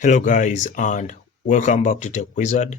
Hello guys and welcome back to Tech Wizard.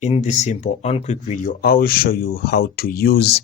In this simple and quick video, I will show you how to use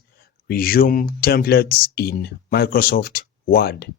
resume templates in Microsoft Word.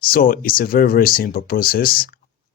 So it's a very simple process.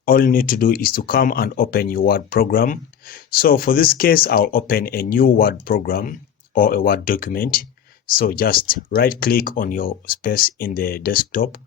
All you need to do is to come and open your Word program. So for this case, I'll open a new Word program or a Word document. So just right click on your space in the desktop,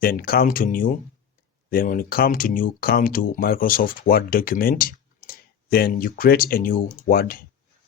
then come to new. Then when you come to new, come to Microsoft Word document. Then you create a new Word.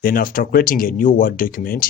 Then after creating a new Word document,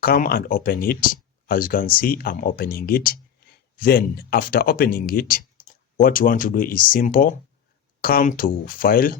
come and open it. As you can see, I'm opening it. Then after opening it, what you want to do is simple. Come to File.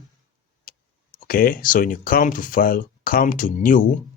Okay, so when you come to File, come to New.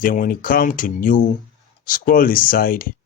Then when you come to New, scroll this side.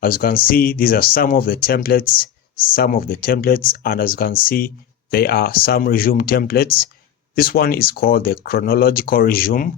As you can see, these are some of the templates, and as you can see, there are some resume templates. This one is called the chronological resume.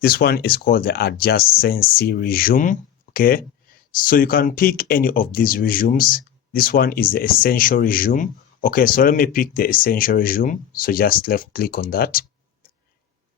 This one is called the adjacency resume. Okay, so you can pick any of these resumes. This one is the essential resume. Okay, so let me pick the essential resume. So just left click on that.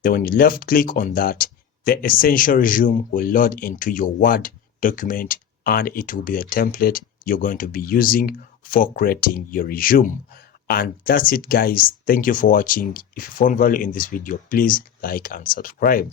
Then when you left click on that, the essential resume will load into your Word document, and it will be the template you're going to be using for creating your resume. And that's it guys. Thank you for watching. If you found value in this video, please like and subscribe.